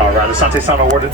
All right, Asante-san awarded.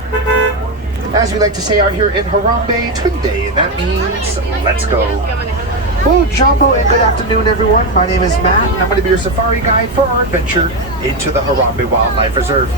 As we like to say out here in Harambe, Twin Day, and that means let's go. Well, Jumbo, and good afternoon, everyone. My name is Matt, and I'm going to be your safari guide for our adventure into the Harambe Wildlife Reserve.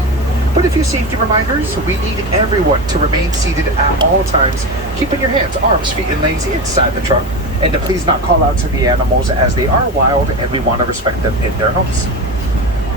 But a few safety reminders: we need everyone to remain seated at all times, keeping your hands, arms, feet, and legs inside the truck, and to please not call out to the animals as they are wild and we want to respect them in their homes.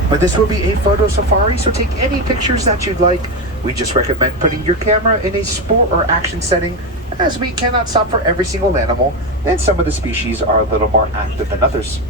But this will be a photo safari, so take any pictures that you'd like. We just recommend putting your camera in a sport or action setting, as we cannot stop for every single animal, and some of the species are a little more active than others.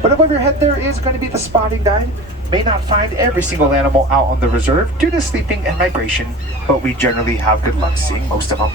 But above your head there is going to be the spotting guide. May not find every single animal out on the reserve due to sleeping and migration, but we generally have good luck seeing most of them.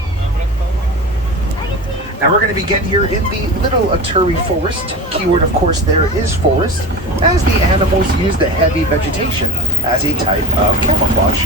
Now we're going to begin here in the Little Aturi Forest. Keyword, of course, there is forest, as the animals use the heavy vegetation as a type of camouflage.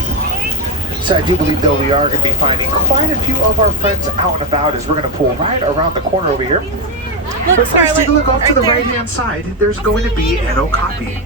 So I do believe, though, we are going to be finding quite a few of our friends out and about as we're going to pull right around the corner over here. Look, but Scarlett, let's take a look off to the there. right-hand side. There's going to be an okapi.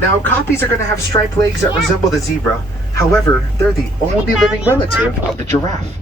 Now, okapis are going to have striped legs that resemble the zebra. However, they're the only living relative of the giraffe.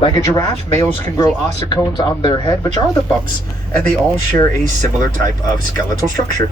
Like a giraffe, males can grow ossicones on their head, which are the bumps, and they all share a similar type of skeletal structure.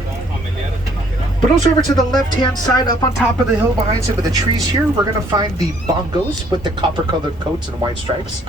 But also over to the left-hand side, up on top of the hill behind some of the trees here, we're going to find the bongos with the copper-colored coats and white stripes.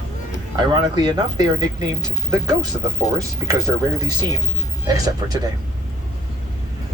Ironically enough, they are nicknamed the ghosts of the forest because they're rarely seen, except for today.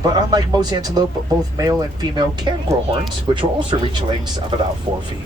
But unlike most antelope, both male and female can grow horns, which will also reach lengths of about 4 feet.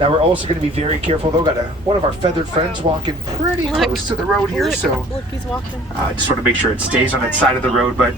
Now we're also going to be very careful, though. Got one of our feathered friends walking pretty close to the road here, so Look, he's walking. I just want to make sure it stays on its side of the road. But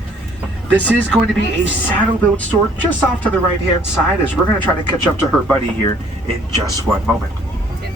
this is going to be a saddle-built stork just off to the right-hand side, as we're going to try to catch up to her buddy here in just one moment.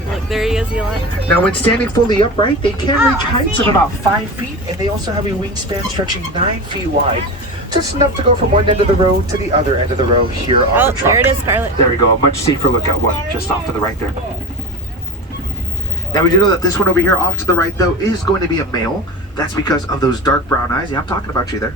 Look, there he is, Eli. Now, when standing fully upright, they can reach heights of about 5 feet, and they also have a wingspan stretching 9 feet wide. Just enough to go from one end of the road to the other end of the road here on the truck. There it is, Scarlett. There we go, a much safer look at one, just off to the right there. Now we do know that this one over here off to the right, though, is going to be a male. That's because of those dark brown eyes. Yeah, I'm talking about you there.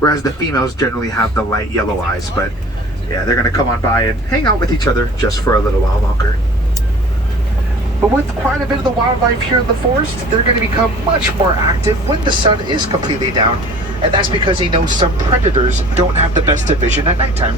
Whereas the females generally have the light yellow eyes, but yeah, they're going to come on by and hang out with each other just for a little while longer. But with quite a bit of the wildlife here in the forest, they're going to become much more active when the sun is completely down. And that's because they know some predators don't have the best of vision at nighttime.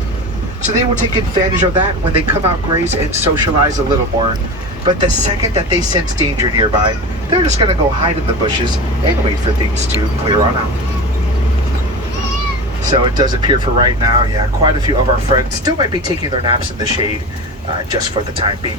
So they will take advantage of that when they come out, graze, and socialize a little more. But the second that they sense danger nearby, they're just going to go hide in the bushes and wait for things to clear on out. So it does appear for right now, yeah, quite a few of our friends still might be taking their naps in the shade just for the time being.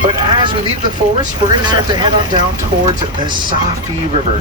But as we leave the forest, we're going to start to head on down towards the Safi River.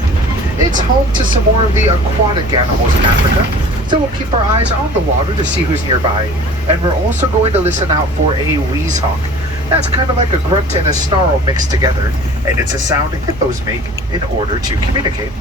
It's home to some more of the aquatic animals in Africa, so we'll keep our eyes on the water to see who's nearby. And we're also going to listen out for a weashawk. That's kind of like a grunt and a snarl mixed together, and it's a sound hippos make in order to communicate.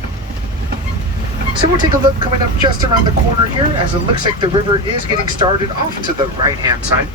So we'll take a look coming up just around the corner here, as it looks like the river is getting started off to the right-hand side.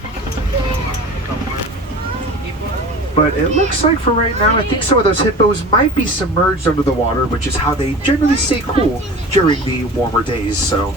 But it looks like for right now, I think some of those hippos might be submerged under the water, which is how they generally stay cool during the warmer days. So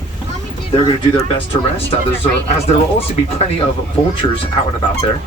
they're going to do their best to rest, as there will also be plenty of vultures out and about there.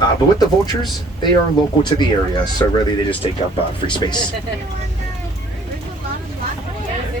But with the vultures, they are local to the area, so really they just take up free space.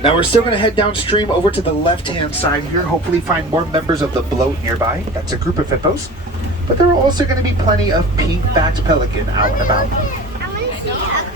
Now we're still going to head downstream over to the left-hand side here, hopefully find more members of the bloat nearby. That's a group of hippos. But there are also going to be plenty of pink-backed pelican out and about.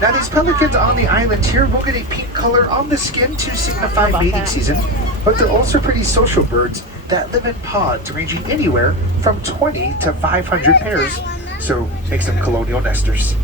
Now these pelicans on the island here will get a pink color on the skin to signify mating season, but they're also pretty social birds that live in pods ranging anywhere from 20 to 500 pairs, so makes them colonial nesters.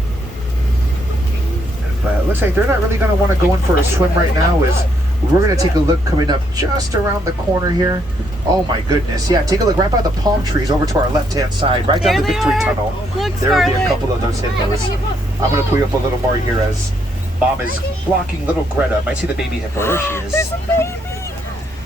But it looks like they're not really going to want to go in for a swim right now, as we're going to take a look coming up just around the corner here. Oh my goodness. Yeah, take a look right by the palm trees over to our left-hand side, right down the Victory Tunnel. There will be a couple of those hippos. I'm going to pull you up a little more here as Mom is blocking little Greta. Might see the baby hippo. There she is. There's a baby!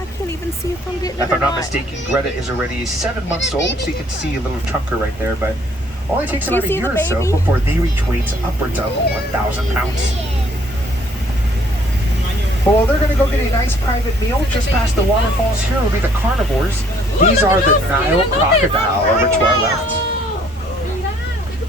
I can't even see if I'm getting If I'm not mistaken, Greta is already 7 months old, so you can see a little chunker right there, but only takes about a year or so before they reach weights upwards of 1,000 pounds. Well, they're going to go get a nice private meal just past the waterfalls here will be the carnivores. These are the Nile crocodile over to our left.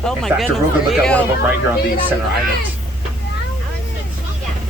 Oh In my fact, a real goodness, good look there at you one of go. them right here on the center island.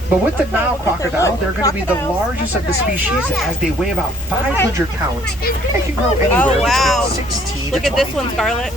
But with the Nile crocodile, they're going to be the largest of the species as they weigh about 500 pounds and can grow anywhere Oh wow. between 16 Look to at this 20 one, Scarlett.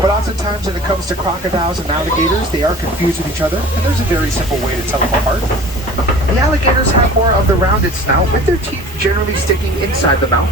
But oftentimes when it comes to crocodiles and alligators, they are confused with each other, and there's a very simple way to tell them apart. The alligators have more of the rounded snout, with their teeth generally sticking inside the mouth,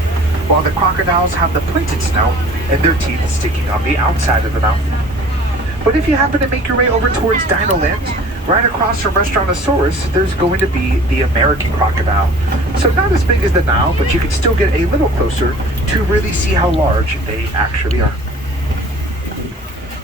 while the crocodiles have the pointed snout and their teeth sticking on the outside of the mouth. But if you happen to make your way over towards Dino Land, right across from Restaurantosaurus, there's going to be the American crocodile. So not as big as the Nile, but you can still get a little closer to really see how large they actually are.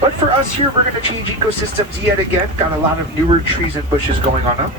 But for us here, we're going to change ecosystems yet again. Got a lot of newer trees and bushes going on up.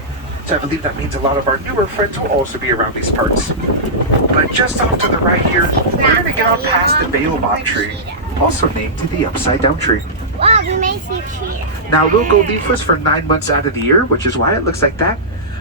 So I believe that means a lot of our newer friends will also be around these parts. But just off to the right here, we're going to get out past the baobab tree, also named the upside down tree. Wow, we may see cheetah. Now, we'll go leafless for 9 months out of the year, which is why it looks like that.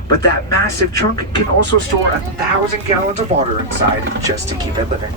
But that massive trunk can also store 1,000 gallons of water inside just to keep it living.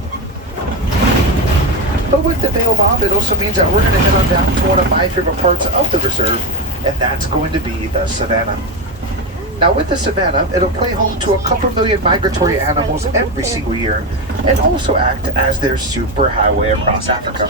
But with the baobab, it also means that we're going to head on down to one of my favorite parts of the reserve, and that's going to be the savannah. Now with the savannah, it'll play home to a couple million migratory animals every single year, and also act as their superhighway across Africa.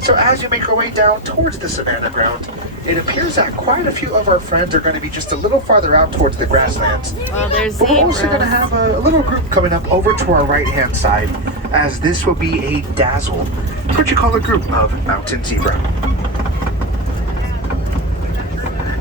So as you make your way down towards the savannah ground, it appears that quite a few of our friends are going to be just a little farther out towards the grasslands. Well, there's But we're also going to zebras. have a little group coming up over to our right-hand side, as this will be a dazzle. It's what you call a group of mountain zebra.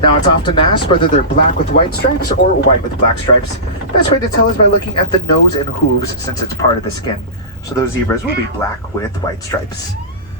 Now, it's often asked whether they're black with white stripes or white with black stripes. Best way to tell is by looking at the nose and hooves, since it's part of the skin. So those zebras will be black with white stripes.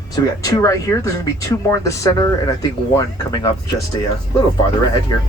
So we got 2 right here. There's going to be 2 more in the center, and I think 1 coming up just a little farther ahead here.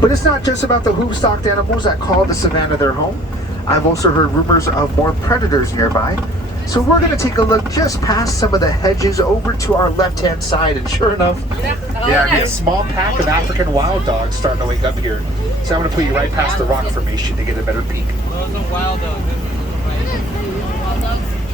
But it's not just about the hoof-stocked animals that call the savannah their home. I've also heard rumors of more predators nearby. So we're going to take a look just past some of the hedges over to our left-hand side, and sure enough, yeah, I mean, a small pack of African wild dogs starting to wake up here. So I'm going to put you right past the rock formation to get a better peek. Those are wild dogs.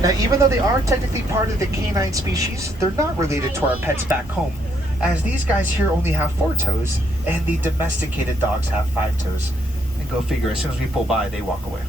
Now, even though they are technically part of the canine species, they're not related to our pets back home, as these guys here only have 4 toes, and the domesticated dogs have 5 toes. And go figure, as soon as we pull by, they walk away.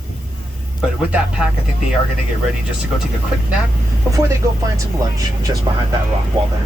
But with that pack, I think they are going to get ready just to go take a quick nap before they go find some lunch just behind that rock wall there.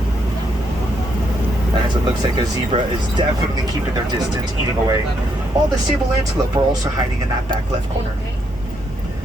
As it looks like a zebra is definitely keeping their distance, eating away, while the sable antelope are also hiding in that back left corner.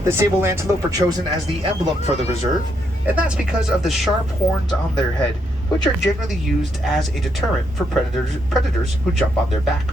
The sable antelope are chosen as the emblem for the reserve, and that's because of the sharp horns on their head, which are generally used as a deterrent for predators who jump on their back.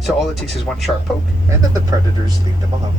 So all it takes is 1 sharp poke, and then the predators leave them alone.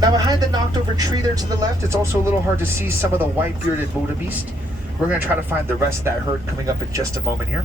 Now behind the knocked over tree there to the left, it's also a little hard to see some of the white-bearded wildebeest. We're going to try to find the rest of that herd coming up in just a moment here.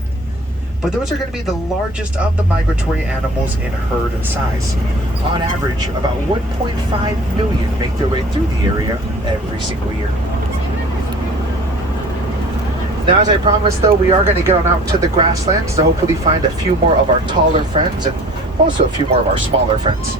But those are going to be the largest of the migratory animals in herd size. On average, about 1.5 million make their way through the area every single year. Now, as I promised though, we are going to get on out to the grasslands to hopefully find a few more of our taller friends and also a few more of our smaller friends.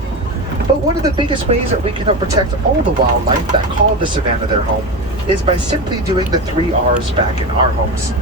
But one of the biggest ways that we can help protect all the wildlife that call the savannah their home is by simply doing the 3 R's back in our homes.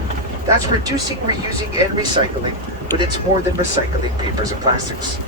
That's reducing, reusing, and recycling, but it's more than recycling papers and plastics.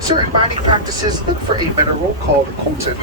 Certain mining practices look for a mineral called coltan,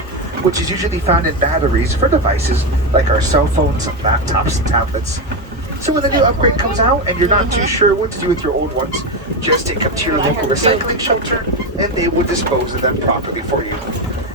which is usually found in batteries for devices like our cell phones, laptops, and tablets. So when the new upgrade comes out and you're not too sure what to do with your old ones, just take them to your local recycling shelter and they will dispose of them properly for you.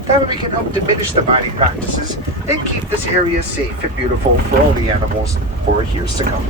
That way we can help diminish the mining practices and keep this area safe and beautiful for all the animals for years to come.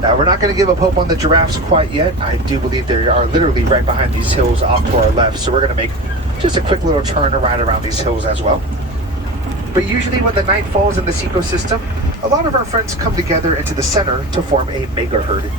Now, we're not going to give up hope on the giraffes quite yet. I do believe they are literally right behind these hills off to our left, so we're going to make just a quick little turn to ride around these hills as well. But usually when the night falls in this ecosystem, a lot of our friends come together into the center to form a mega herd.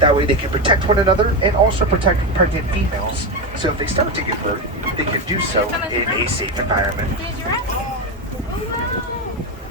That way they can protect one another and also protect pregnant females. So if they start to give birth, they can do so in a safe environment.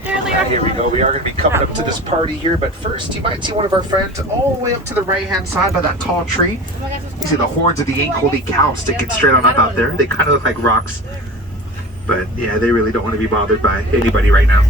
There they And are. here we go. We are going to be coming up to this party here, but first you might see one of our friends all the way up to the right-hand side by that tall tree. You see the horns of the holy cow sticking straight on up out there. They kind of look like rocks. But yeah, they really don't want to be bothered by anybody right now.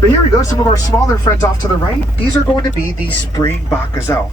But here we go, some of our smaller friends off to the right. These are going to be the springbok gazelle.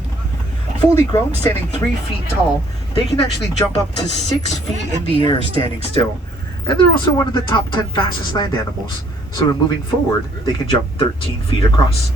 Fully grown, standing 3 feet tall, they can actually jump up to 6 feet in the air standing still. And they're also one of the top 10 fastest land animals. So when moving forward, they can jump 13 feet across.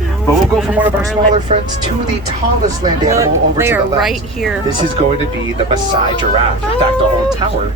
But we'll go from one of our smaller friends to the tallest land animal over to they the are left. right here. This is going to be the Maasai giraffe. In fact, the whole tower.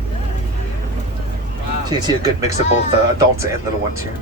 So you can see a good mix of both adults and little ones here.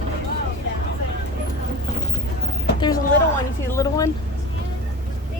There's a little one. You see the little one?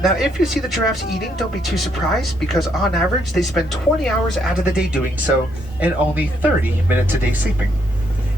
Now, if you see the giraffes eating, don't be too surprised, because on average, they spend 20 hours out of the day doing so, and only 30 minutes a day sleeping.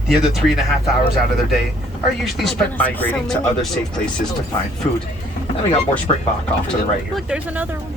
The other 3.5 hours out of their day are usually spent migrating to other safe places to find food. And we got more springbok off to the right here. Look, there's another one.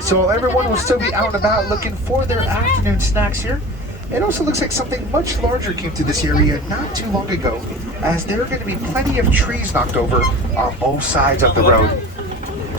So while everyone will still be out and about looking for their afternoon snacks here, it also looks like something much larger came to this area not too long ago, as there are going to be plenty of trees knocked over on both sides of the road.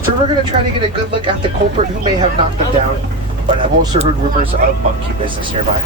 So we're going to try to get a good look at the culprit who may have knocked them down, but I've also heard rumors of monkey business nearby.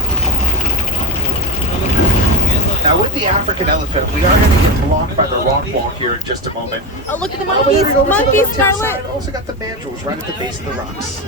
Now with the African elephant, we are going to get blocked by the rock wall here in just a moment. Oh, look at the But here monkeys. we go over to the Monkeys, left-hand side. Scarlet. Also got the mandrills right at the base of the rocks.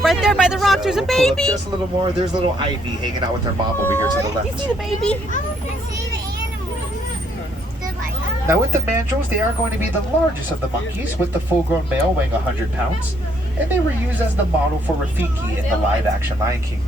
Right there by the rock, there's a We'll pull up baby. just a little more. There's little Ivy hanging out with her mom over here to the You left. see the baby? I want to see the animals. They're like, Now with the mandrills, they are going to be the largest of the monkeys, with the full-grown male weighing 100 pounds. And they were used as the model for Rafiki in the live-action Lion King.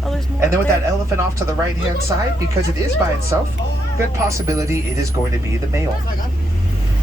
Oh, there's more. And then with there. that elephant off to the right-hand side, because it is by itself, good possibility it is going to be the male.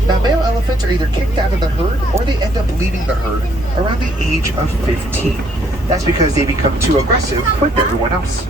Now male elephants are either kicked out of the herd, or they end up leaving the herd around the age of 15. That's because they become too aggressive with everyone else.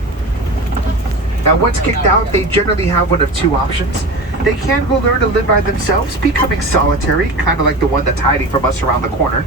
Now once kicked out, they generally have one of two options. They can go learn to live by themselves, becoming solitary, kind of like the one that's hiding from us around the corner.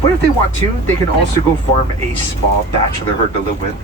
But if they want to, they can also go form a small bachelor herd to live with.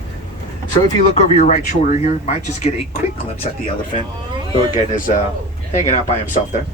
So if you look over your right shoulder here, you might just get a quick glimpse at the elephant, who again is hanging out by himself there.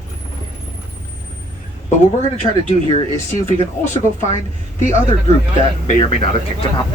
But what we're going to try to do here is see if we can also go find the other group that may or may not have kicked him out.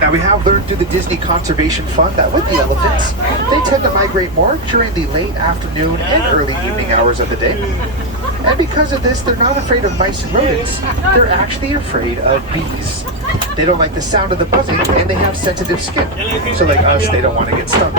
Now we have learned through the Disney Conservation Fund that with the elephants, they tend to migrate more during the late afternoon and early evening hours of the day. And because of this, they're not afraid of mice and rodents, they're actually afraid of bees. They don't like the sound of the buzzing, and they have sensitive skin. So like us, they don't want to get stung.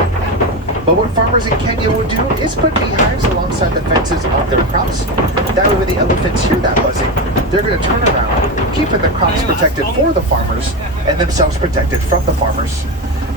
But what farmers in Kenya will do is put beehives alongside the fences of their crops. That way when the elephants hear that buzzing, they're going to turn around, keeping the crops protected for the farmers, and themselves protected from the farmers.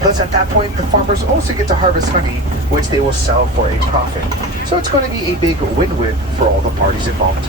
Plus at that point, the farmers also get to harvest honey, which they will sell for a profit. So it's going to be a big win-win for all the parties involved.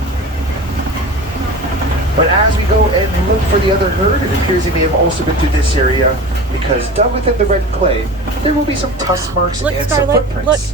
But as we go and look for the other herd, it appears they may have also been through this area, because dug within the red clay, there will be some tusk marks Look, and Scarlet, some footprints.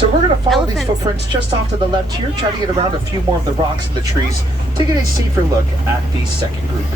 So we're going to follow these Elephants. footprints just off to the left here, try to get around a few more of the rocks and the trees to get a safer look at the second group.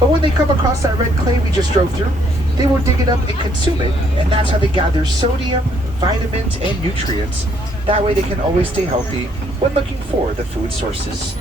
But when they come across that red clay we just drove through, they will dig it up and consume it, and that's how they gather sodium, vitamins, and nutrients. That way they can always stay healthy when looking for the food sources.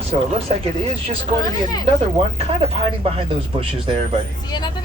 So it looks like it is just going to be another one, kind of hiding behind those bushes there, but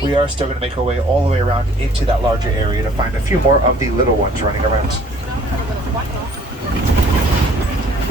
we are still going to make our way all the way around into that larger area to find a few more of the little ones running around.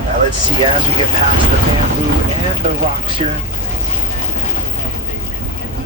Now let's see, as we get past the bamboo and the rocks here,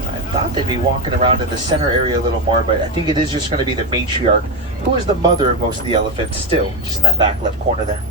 I thought they'd be walking around in the center area a little more, but I think it is just going to be the matriarch, who is the mother of most of the elephants, still just in that back left corner there.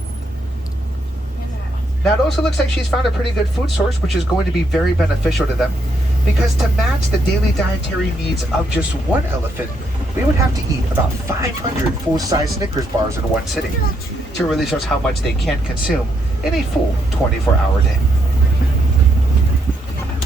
Now it also looks like she's found a pretty good food source, which is going to be very beneficial to them, because to match the daily dietary needs of just one elephant, we would have to eat about 500 full-size Snickers bars in one sitting, to really show us how much they can consume in a full 24-hour day.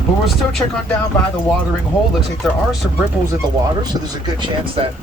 But we'll still check on down by the watering hole. Looks like there are some ripples in the water, so there's a good chance that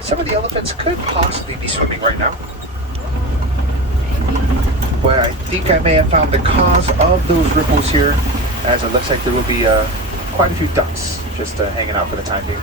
some of the elephants could possibly be swimming right now. But I think I may have found the cause of those ripples here, as it looks like there will be quite a few ducks just hanging out for the time being.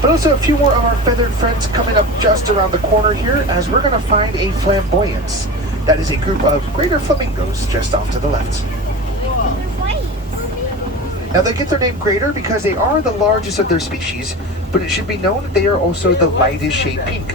But also a few more of our feathered friends coming up just around the corner here, as we're going to find a flamboyance. That is a group of greater flamingos just off to the left. Now they get their name greater because they are the largest of their species, but it should be known that they are also the lightest shade pink,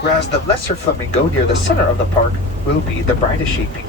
whereas the lesser flamingo near the center of the park will be the brightest shade pink.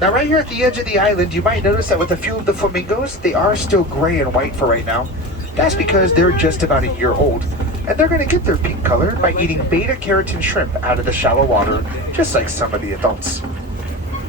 Now right here at the edge of the island, you might notice that with a few of the flamingos, they are still gray and white for right now. That's because they're just about a year old, and they're going to get their pink color by eating beta-carotene shrimp out of the shallow water, just like some of the adults.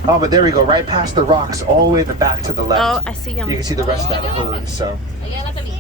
Oh, but there we go, right past the rocks, all the way in the back to the left. Oh, I see them. You can see the rest of that herd, so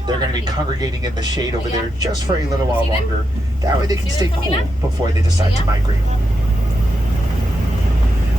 they're going to be congregating in the shade over there just for a little while longer. That way they can stay cool before they decide to migrate.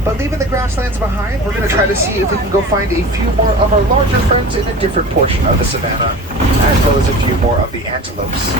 But leaving the grasslands behind, we're going to try to see if we can go find a few more of our larger friends in a different portion of the savannah, as well as a few more of the antelopes.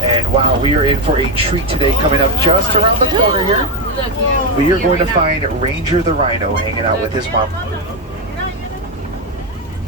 And wow, we are in for a treat today coming up just around the corner here. We are going to find Ranger the rhino hanging out with his mom.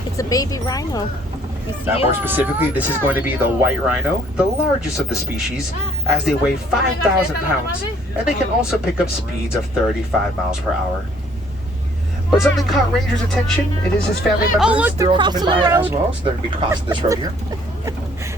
It's a baby rhino. You see Now more it? specifically, this is going to be the white rhino, the largest of the species, as they weigh 5,000 pounds, and they can also pick up speeds of 35 miles per hour. But something caught Ranger's attention. It is his family members. Oh, look, they're all coming crossing by the as road. well, so they're going to be crossing this road here.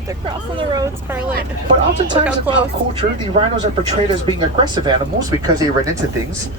They're crossing the road, Scarlett. But oftentimes in Look how pop close. culture, the rhinos are portrayed as being aggressive animals because they run into things.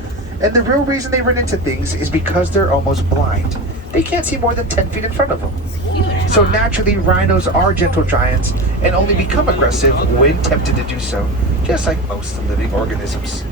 And the real reason they run into things is because they're almost blind. They can't see more than 10 feet in front of them. So naturally, rhinos are gentle giants and only become aggressive when tempted to do so, just like most living organisms.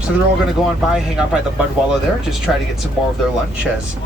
So they're all going to go on by, hang out by the mud wallow there, just try to get some more of their lunch, as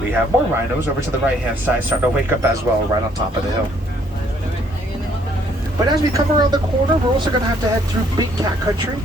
we have more rhinos over to the right-hand side starting to wake up as well, right on top of the hill. But as we come around the corner, we're also going to have to head through big cat country,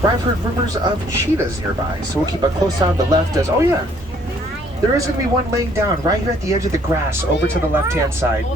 where I've heard rumors of cheetahs nearby. So we'll keep a close eye on the left as, oh yeah, there is going to be one laying down right here at the edge of the grass over to the left-hand side.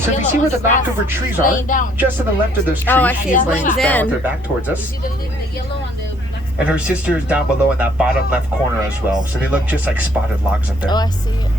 So if you see where the knockover trees are, just to the left of those trees, I she see is it. laying Blends down in. with her back towards us. And her sister is down below in that bottom left corner as well. So they look just like spotted logs up there. Oh, I see it.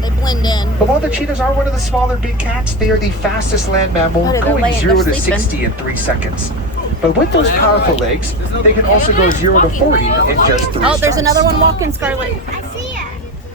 They blend in. But while the cheetahs are one of the smaller big cats, they are the fastest land mammal, Oh, they're going laying- 0 they're to sleeping. 60 in 3 seconds. But with those powerful legs, they can also go 0 to 40 in just 3 Oh, there's starts. another one walking, Scarlett. I see it.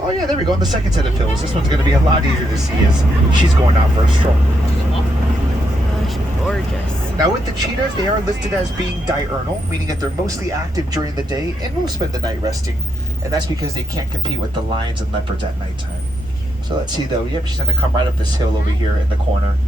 Oh yeah, there we go. On the second set of pills. This one's going to be a lot easier to see as she's going out for a stroll. Oh, she's gorgeous. Now with the cheetahs, they are listed as being diurnal, meaning that they're mostly active during the day and will spend the night resting. And that's because they can't compete with the lions and leopards at nighttime. So let's see though. Yep, she's going to come right up this hill over here in the corner,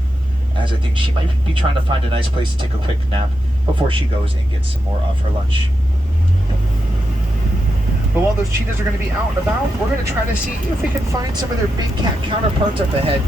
as I think she might be trying to find a nice place to take a quick nap before she goes and gets some more of her lunch. But while those cheetahs are going to be out and about, we're going to try to see if we can find some of their big cat counterparts up ahead,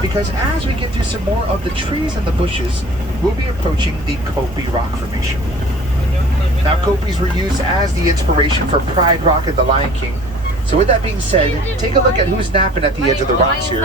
because as we get through some more of the trees and the bushes, we'll be approaching the Kopi Rock Formation. Now, Kopis were used as the inspiration for Pride Rock and the Lion King. So with that being said, take a look at who's napping at the edge of the rocks here.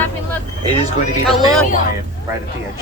It is going to be the Oh, male look. lion right at the edge.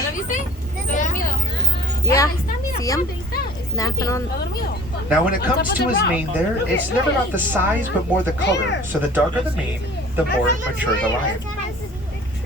Yeah, see him? Napping on. Now when it comes to his mane there, it's never about the size but more the color. So the darker the mane, the more mature the lion.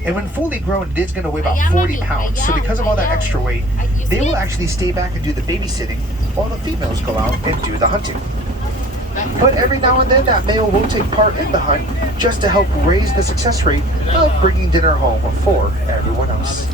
And when fully grown, it is going to weigh about 40 pounds. So because of all that extra weight, they will actually stay back and do the babysitting while the females go out and do the hunting. But every now and then, that male will take part in the hunt just to help raise the success rate of bringing dinner home for everyone else.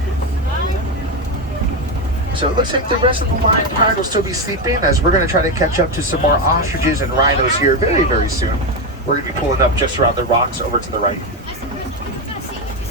So it looks like the rest of the lion pride will still be sleeping, as we're going to try to catch up to some more ostriches and rhinos here very, very soon. We're going to be pulling up just around the rocks over to the right.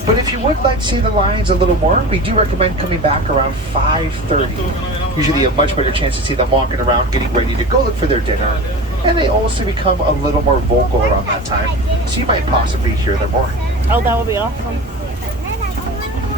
But if you would like to see the lions a little more, we do recommend coming back around 5:30. Usually a much better chance to see them walking around getting ready to go look for their dinner. And they also become a little more vocal around that time, so you might possibly hear them more. Oh, that would be awesome.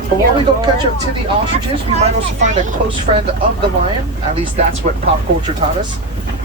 But while we go catch up to the ostriches, we might also find a close friend of the lion. At least that's what pop culture taught us.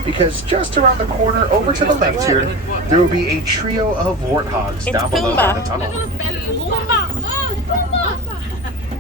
Because just around the corner, over to the left here, there will be a trio of warthogs It's down below Pumbaa. in the tunnel.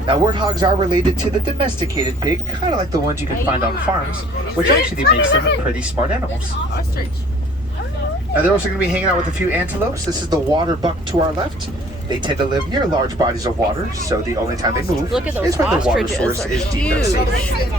Now, warthogs are related to the domesticated pig, kind of like the ones you can find on farms, which actually makes them pretty smart animals. Now, they're also going to be hanging out with a few antelopes. This is the water buck to our left. They tend to live near large bodies of water, so the only time they move Look at those is when the water ostriches. source They're is deemed unsafe. huge.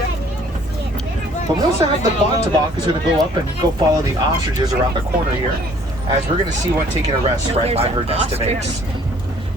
But we also have the bontebok who's going to go up and go follow the ostriches around the corner here, as we're going to see one taking a rest right by her nest of eggs.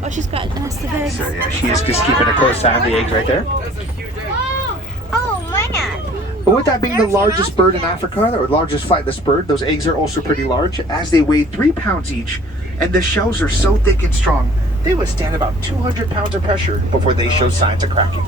Oh, she's got a nest of eggs. So yeah, she is just keeping a close eye on the eggs right there. Oh man. But with that being the largest bird in Africa, or largest flightless bird, those eggs are also pretty large, as they weigh 3 pounds each, and the shells are so thick and strong, they withstand about 200 pounds of pressure before they show signs of cracking.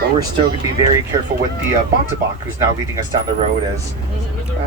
But we're still going to be very careful with the bontebok, who's now leading us down the road, as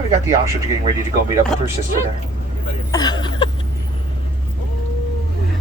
we got the ostrich getting ready to go meet up with her sister there.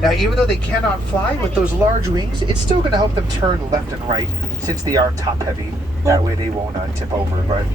Now, even though they cannot fly with those large wings, it's still going to help them turn left and right, since they are top heavy. That way they won't tip over. But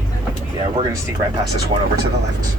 yeah, we're going to sneak right past this one over to the left.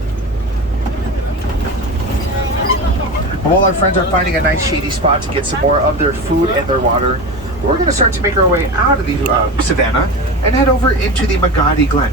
While our friends are finding a nice shady spot to get some more of their food and their water, we're going to start to make our way out of the savannah and head over into the Magadi Glen.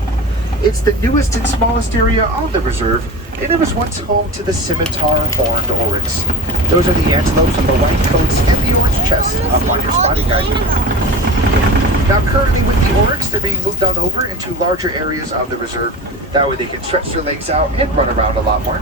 It's the newest and smallest area on the reserve, and it was once home to the scimitar horned oryx. Those are the antelopes with the white coats and the orange chest up on your spotting guide. Now currently with the oryx, they're being moved on over into larger areas of the reserve. That way they can stretch their legs out and run around a lot more.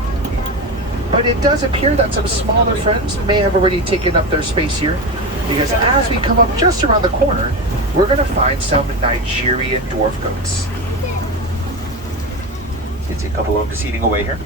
But it does appear that some smaller friends may have already taken up their space here, because as we come up just around the corner, we're going to find some Nigerian dwarf goats. You can see a couple of them just eating away here.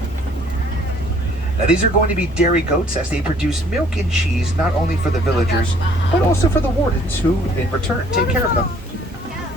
Now these are going to be dairy goats, as they produce milk and cheese not only for the villagers, but also for the wardens, who in return take care of them.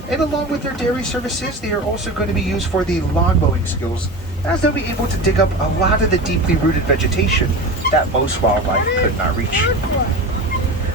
And along with their dairy services, they are also going to be used for the lawn mowing skills, as they'll be able to dig up a lot of the deeply rooted vegetation that most wildlife could not reach.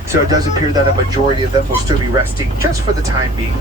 So it does appear that a majority of them will still be resting just for the time being,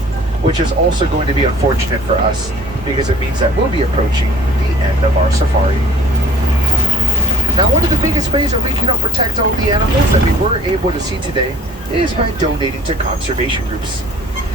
which is also going to be unfortunate for us, because it means that we'll be approaching the end of our safari. Now, one of the biggest ways that we can help protect all the animals that we were able to see today is by donating to conservation groups.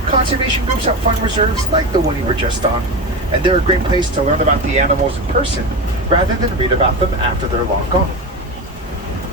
Conservation groups help fund reserves like the one you were just on, and they're a great place to learn about the animals in person rather than read about them after they're long gone.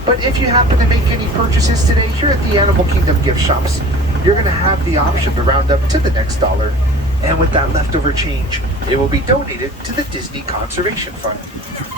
But if you happen to make any purchases today here at the Animal Kingdom gift shops, you're going to have the option to round up to the next dollar. And with that leftover change, it will be donated to the Disney Conservation Fund.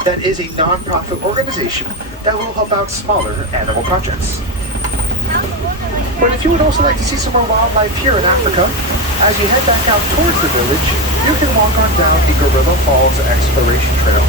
That is a non-profit organization that will help out smaller animal projects. But if you would also like to see some more wildlife here in Africa, as you head back out towards the village, you can walk on down the Gorilla Falls Exploration Trail.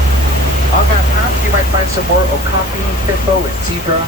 On that path, you might find some more okapi, hippo, and zebra,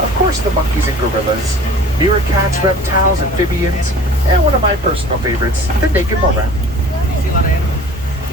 of course the monkeys and gorillas, meerkats, reptiles, amphibians, and one of my personal favorites, the naked mora.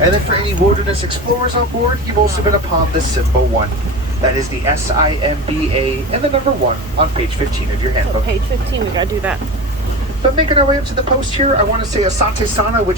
And then for any wilderness explorers on board, you've also been upon the Simba 1. That is the SIMBA and the number 1 on page 15 of your handbook. Page 15, we gotta do that. But making our way up to the post here, I want to say Asante Sana, which